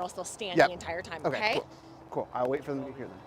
or else they'll stand Yep. the entire time, Okay, okay? cool. Cool. I'll wait for them to get here then.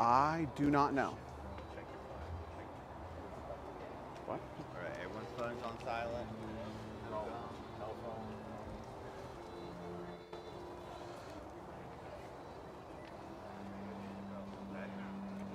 I do not know. What? All right, everyone's phone's on silent.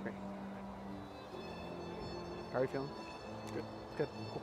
Great. How are you feeling? Good. Good. Cool.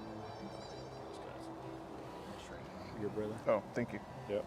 Your brother? Oh, thank you. Yep.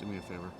Do me a favor.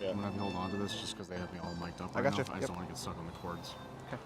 Yeah. I'm gonna have you hold on to this just because they have me all mic'd up I right got now. you. I just Yep. don't want to get stuck on the cords. Okay.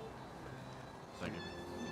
Thank you.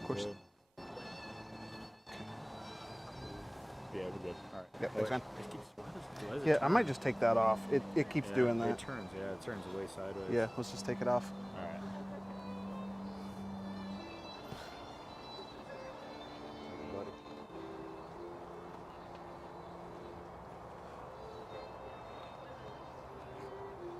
Of course. Good. Yeah, we're good. All right. Yep, thanks, man. It keeps, why does it Yeah, I turn? might just take that off. It keeps Yeah, doing that. It turns, yeah, it turns away sideways. Yeah, let's just take it off. All right. Buddy.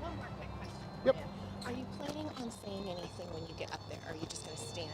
One more quick question. Yep. Are you planning on saying anything when you get up there? Or are you just going to stand?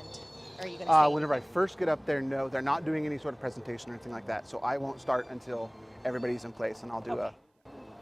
Or are you going to say Whenever I first get up there, no, they're not doing any sort of presentation or anything like that. So I won't start until everybody's in place, and I'll do a.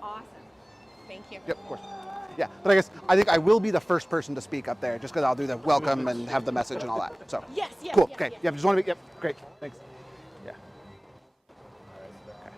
Awesome. Thank you. Yep, of course. Yeah, but I think I will be the first person to speak up there, just because I'll do the welcome and have the message and all that. So. Yes, yes, Cool. yes, Okay. yes. Yeah, just want to be. Yep. Great. Thanks. Yeah. Okay.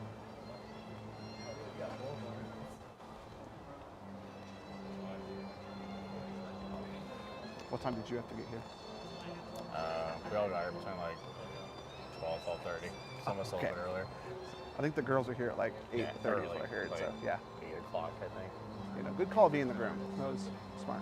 What time did you have to get here? We all got here between like 12, 12:30. Some of us a little Okay. bit earlier. I think the girls are here at like 8:30 is early, what I heard. like So yeah, 8 o'clock, I think. good call being in the room. That was smart.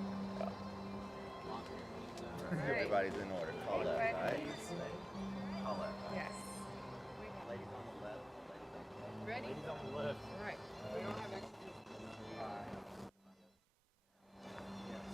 Everybody's in order. Call that, right? Yes. Ladies on the left. Ready? Right. We don't have extra.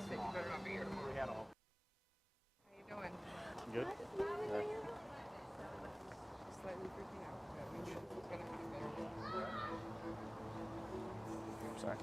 Say you better not be here tomorrow. How you doing? Good? Slightly freaking out. But we knew this was gonna happen. Sorry.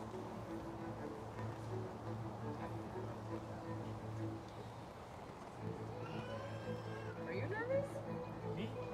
Are you nervous?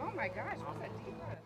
Oh my gosh, what's that deep breath?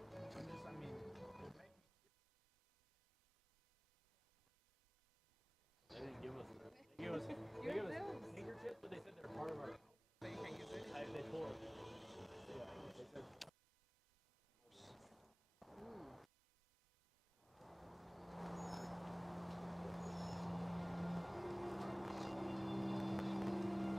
You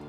know,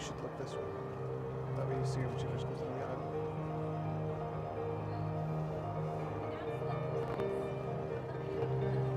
You should look this way. That way you see her when she first comes in the aisle.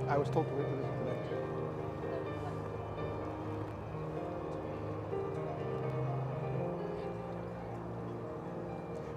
I was told to wait for this today.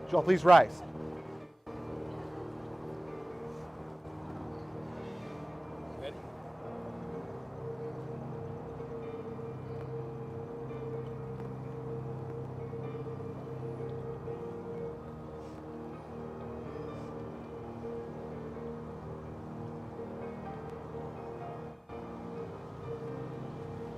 Would you all please rise?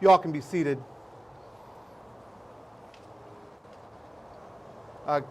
You all can be seated.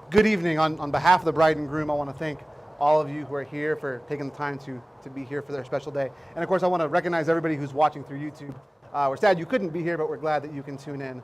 Good evening. On behalf of the bride and groom, I want to thank all of you who are here for taking the time to be here for their special day. And of course, I want to recognize everybody who's watching through YouTube. We're sad you couldn't be here, but we're glad that you can tune in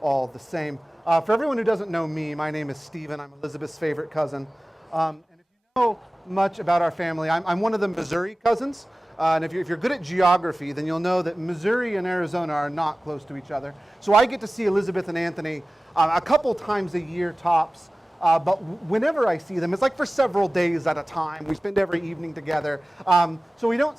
all the same. For everyone who doesn't know me, my name is Stephen. I'm Elizabeth's favorite cousin. And if you know much about our family, I'm one of the Missouri cousins. And if you're good at geography, then you'll know that Missouri and Arizona are not close to each other. So I get to see Elizabeth and Anthony a couple times a year tops. But whenever I see them, it's like for several days at a time. We spend every evening together. So we don't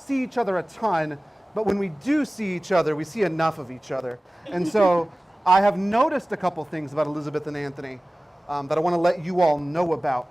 see each other a ton. But when we do see each other, we see enough of each other. And so I have noticed a couple things about Elizabeth and Anthony that I want to let you all know about.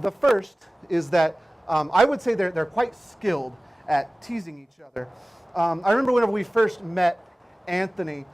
The first is that I would say they're quite skilled at teasing each other. I remember whenever we first met Anthony,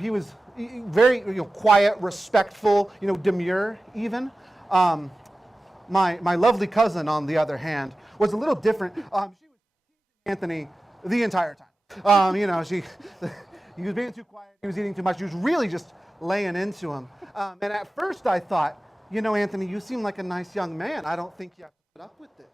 he was very quiet, respectful, demure even. My lovely cousin, on the other hand, was a little different. She was teasing Anthony the entire time. He was being too quiet, he was eating too much, he was really just laying into him. And at first I thought, Anthony, you seem like a nice young man. I don't think you have to put up with this,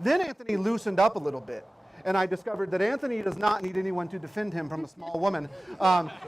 Then Anthony loosened up a little bit, and I discovered that Anthony does not need anyone to defend him from a small woman.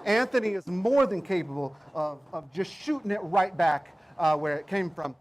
Anthony is more than capable of just shooting it right back where it came from.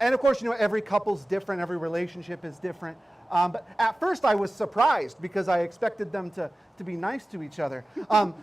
And of course, every couple's different, every relationship is different. But at first I was surprised because I expected them to be nice to each other. And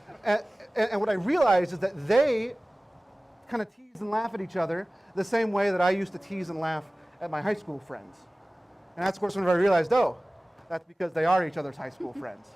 what I realized is that they kind of tease and laugh at each other the same way that I used to tease and laugh at my high school friends. And that's, of course, when I realized, that's because they are each other's high school friends.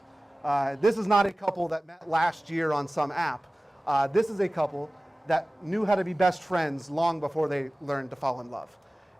This is not a couple that met last year on some app. This is a couple that knew how to be best friends long before they learned to fall in love.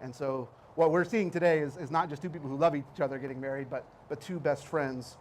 And so what we're seeing today is not just two people who love each other getting married, but two best friends,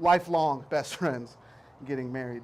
lifelong best friends getting married.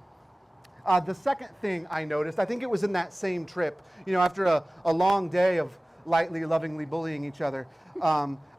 The second thing I noticed, I think it was in that same trip, after a long day of lightly, lovingly bullying each other.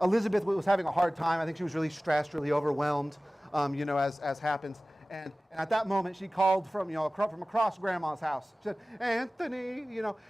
Elizabeth was having a hard time. I think she was really stressed, really overwhelmed, as happens. And at that moment, she called from across Grandma's house. She said, Anthony,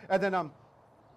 and then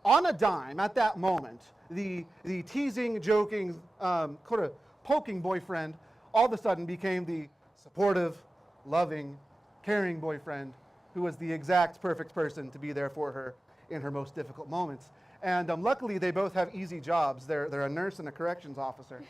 on a dime, at that moment, the teasing, joking, kind of poking boyfriend all of a sudden became the supportive, loving, caring boyfriend who was the exact perfect person to be there for her in her most difficult moments. And luckily, they both have easy jobs. They're a nurse and a corrections officer.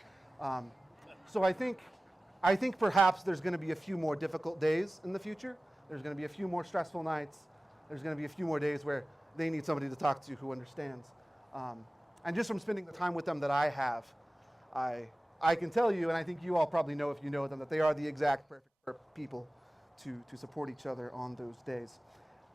So I think perhaps there's going to be a few more difficult days in the future. There's going to be a few more stressful nights. There's going to be a few more days where they need somebody to talk to who understands. And just from spending the time with them that I have, I can tell you, and I think you all probably know if you know them, that they are the exact perfect people to support each other on those days.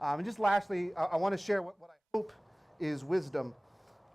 And just lastly, I want to share what I hope is wisdom.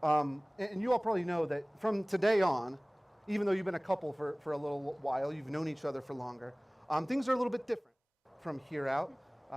And you all probably know that from today on, even though you've been a couple for a little while, you've known each other for longer, things are a little bit different from here out.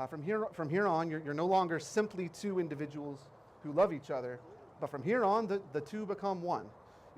From here on, you're no longer simply two individuals who love each other, but from here on, the two become one.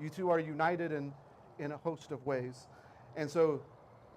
You two are united in a host of ways. And so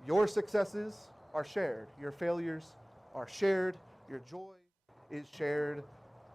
your successes are shared. Your failures are shared. Your joy is shared,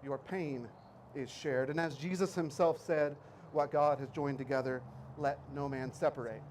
your pain is shared. And as Jesus himself said, what God has joined together, let no man separate.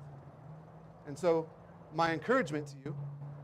And so my encouragement to you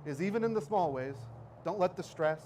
is, even in the small ways, don't let the stress,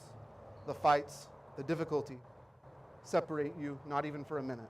the fights, the difficulty separate you, not even for a minute.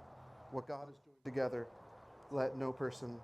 What God has joined together, let no person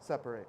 separate.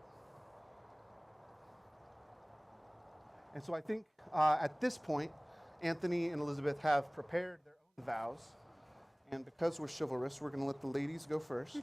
And so I think at this point, Anthony and Elizabeth have prepared their own vows. And because we're chivalrous, we're going to let the ladies go first.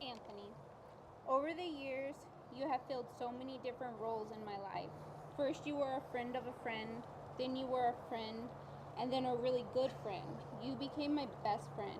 Anthony, over the years, you have filled so many different roles in my life. First, you were a friend of a friend, then you were a friend, and then a really good friend. You became my best friend.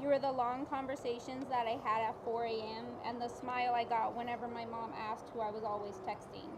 You were the long conversations that I had at 4 a.m. and the smile I got whenever my mom asked who I was always texting.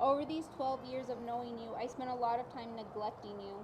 Over these 12 years of knowing you, I spent a lot of time neglecting you.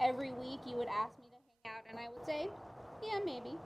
Every week, you would ask me to hang out, and I would say, yeah, maybe.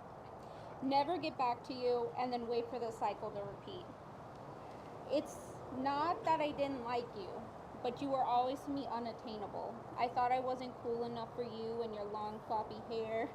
Never get back to you, and then wait for the cycle to repeat. It's not that I didn't like you, but you were always to me unattainable. I thought I wasn't cool enough for you and your long floppy hair.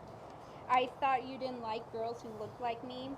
I thought you didn't like girls who looked like me.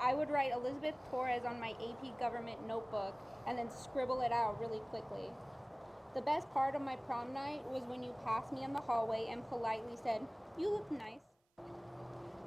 I would write Elizabeth Torres on my AP government notebook and then scribble it out really quickly. The best part of my prom night was when you passed me in the hallway and politely said, "You look nice."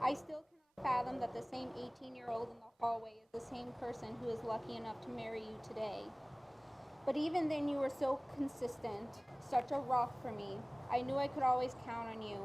I still cannot fathom that the same 18-year-old in the hallway is the same person who is lucky enough to marry you today. But even then, you were so consistent, such a rock for me. I knew I could always count on you.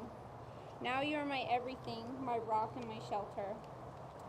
Now you are my everything, my rock and my shelter.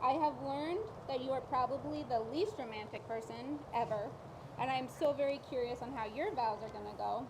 I have learned that you are probably the least romantic person ever, and I am so very curious on how your vows are going to go.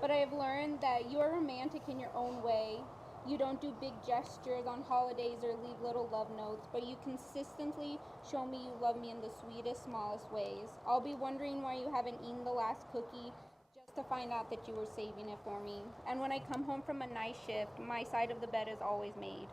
But I have learned that you are romantic in your own way. You don't do big gestures on holidays or leave little love notes, but you consistently show me you love me in the sweetest, smallest ways. I'll be wondering why you haven't eaten the last cookie just to find out that you were saving it for me. And when I come home from a night shift, my side of the bed is always made.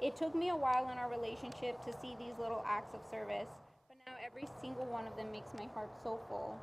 It took me a while in our relationship to see these little acts of service, but now every single one of them makes my heart so full.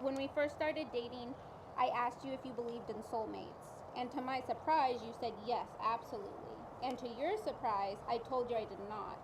When we first started dating, I asked you if you believed in soulmates. And to my surprise, you said yes, absolutely. And to your surprise, I told you I did not.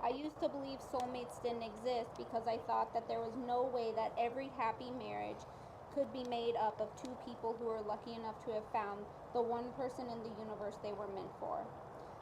I used to believe soulmates didn't exist because I thought that there was no way that every happy marriage could be made up of two people who were lucky enough to have found the one person in the universe they were meant for.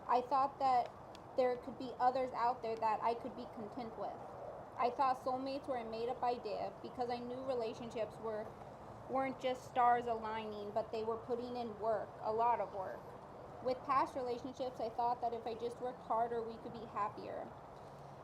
I thought that there could be others out there that I could be content with. I thought soulmates were a made-up idea because I knew relationships weren't just stars aligning, but they were putting in work, a lot of work. With past relationships, I thought that if I just worked harder, we could be happier.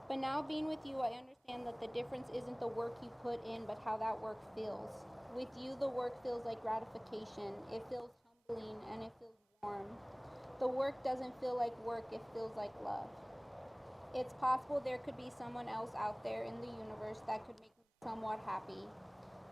But now being with you, I understand that the difference isn't the work you put in, but how that work feels. With you, the work feels like gratification. It feels humbling and it feels warm. The work doesn't feel like work, it feels like love. It's possible there could be someone else out there in the universe that could make me somewhat happy.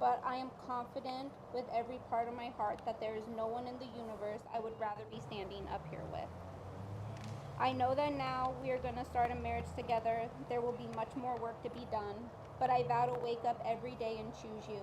But I am confident with every part of my heart that there is no one in the universe I would rather be standing up here with. I know that now we are going to start a marriage together. There will be much more work to be done, but I vow to wake up every day and choose you.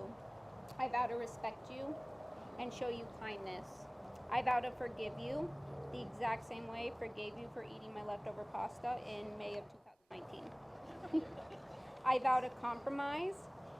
I vow to respect you and show you kindness. I vow to forgive you the exact same way I forgave you for eating my leftover pasta in May of 2019. I vow to compromise,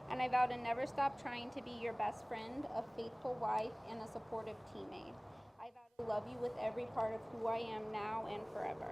and I vow to never stop trying to be your best friend, a faithful wife, and a supportive teammate. I vow to love you with every part of who I am now and forever.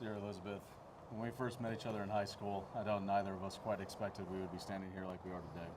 Dear Elizabeth, when we first met each other in high school, I know neither of us quite expected we would be standing here like we are today.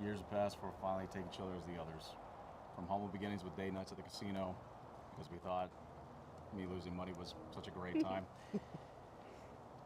Years have passed before we finally take each other as the others. From humble beginnings with date nights at the casino, because we thought me losing money was such a great time,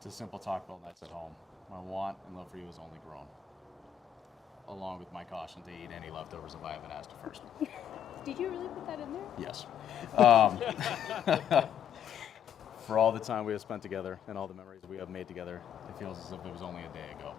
to simple Taco Bell nights at home. My want and love for you has only grown, along with my caution to eat any leftovers if I haven't asked you first. Did you really put that in there? Yes. For all the time we have spent together and all the memories we have made together, it feels as if it was only a day ago.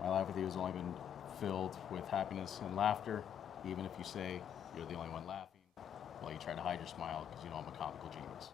My life with you has only been filled with happiness and laughter, even if you say you're the only one laughing while you try to hide your smile because you know I'm a comical genius.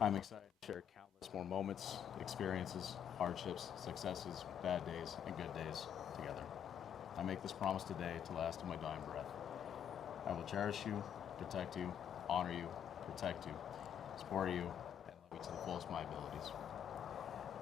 I'm excited to share countless more moments, experiences, hardships, successes, bad days, and good days together. I make this promise today to last to my dying breath. I will cherish you, protect you, honor you, protect you, support you, and love you to the fullest of my abilities.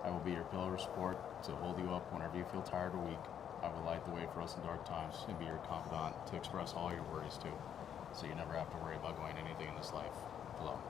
I will be your pillar of support to hold you up whenever you feel tired or weak. I will light the way for us in dark times and be your confidant to express all your worries to, so you never have to worry about going anything in this life alone.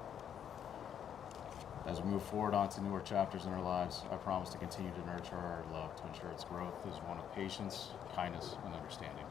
As we move forward onto newer chapters in our lives, I promise to continue to nurture our love to ensure its growth is one of patience, kindness, and understanding.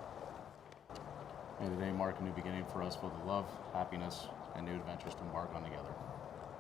May the day mark a new beginning for us filled with love, happiness, and new adventures to embark on together.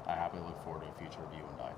I happily look forward to a future of you and I.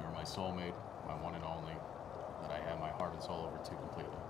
You are my soulmate, my one and only, that I have my heart and soul over to completely.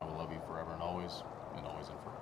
I will love you forever and always and forever.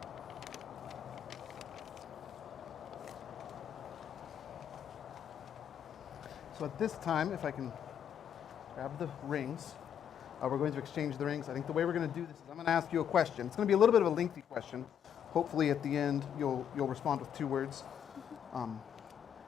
So at this time, if I can grab the rings, we're going to exchange the rings. I think the way we're going to do this is I'm going to ask you a question. It's going to be a little bit of a lengthy question. Hopefully at the end you'll respond with 2 words,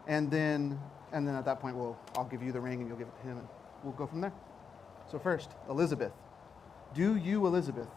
and then at that point I'll give you the ring and you'll give it to him, and we'll go from there. So first, Elizabeth, do you, Elizabeth,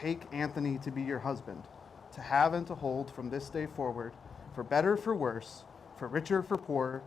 take Anthony to be your husband, to have and to hold from this day forward, for better, for worse, for richer, for poorer,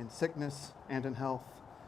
in sickness and in health,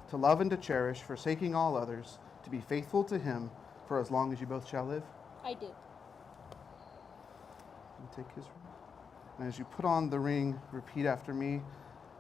to love and to cherish, forsaking all others, to be faithful to him for as long as you both shall live? I do. You take his ring. And as you put on the ring, repeat after me.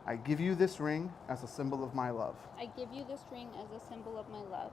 I give you this ring as a symbol of my love. I give you this ring as a symbol of my love.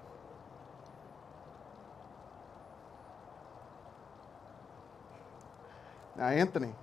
Now, Anthony,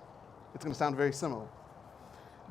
it's going to sound very similar.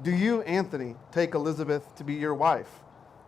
Do you, Anthony, take Elizabeth to be your wife,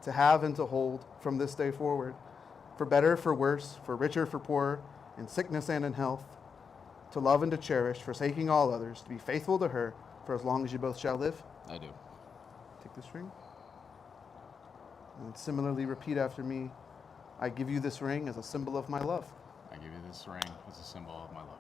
to have and to hold from this day forward, for better, for worse, for richer, for poorer, in sickness and in health, to love and to cherish, forsaking all others, to be faithful to her for as long as you both shall live? I do. Take this ring. And similarly, repeat after me. I give you this ring as a symbol of my love. I give you this ring as a symbol of my love.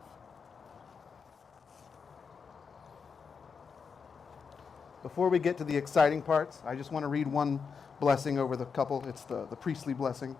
Before we get to the exciting parts, I just want to read one blessing over the couple. It's the priestly blessing.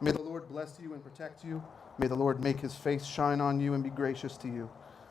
May the Lord bless you and protect you. May the Lord make his face shine on you and be gracious to you.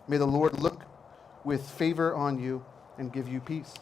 May the Lord look with favor on you and give you peace.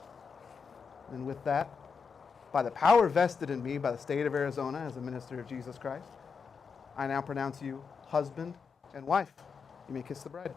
And with that, by the power vested in me by the state of Arizona as a minister of Jesus Christ, I now pronounce you husband and wife. You may kiss the bride.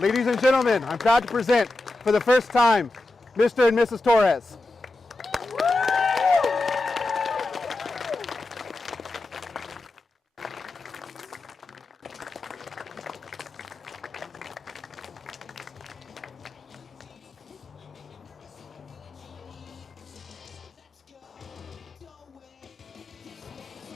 Ladies and gentlemen, I'm proud to present for the first time Mr. and Mrs. Torres.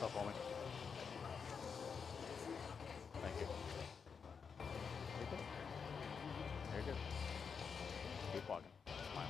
What's up, homie? Thank you. Very good. Keep walking. Smile.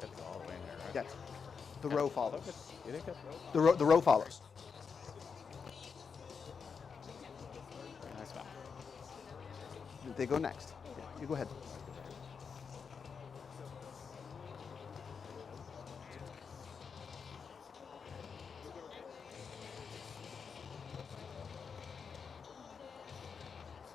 That's all the way in there, right? Yes. The row follows. You did good. The row follows. Very nice smile. They go next. Yeah, you go ahead.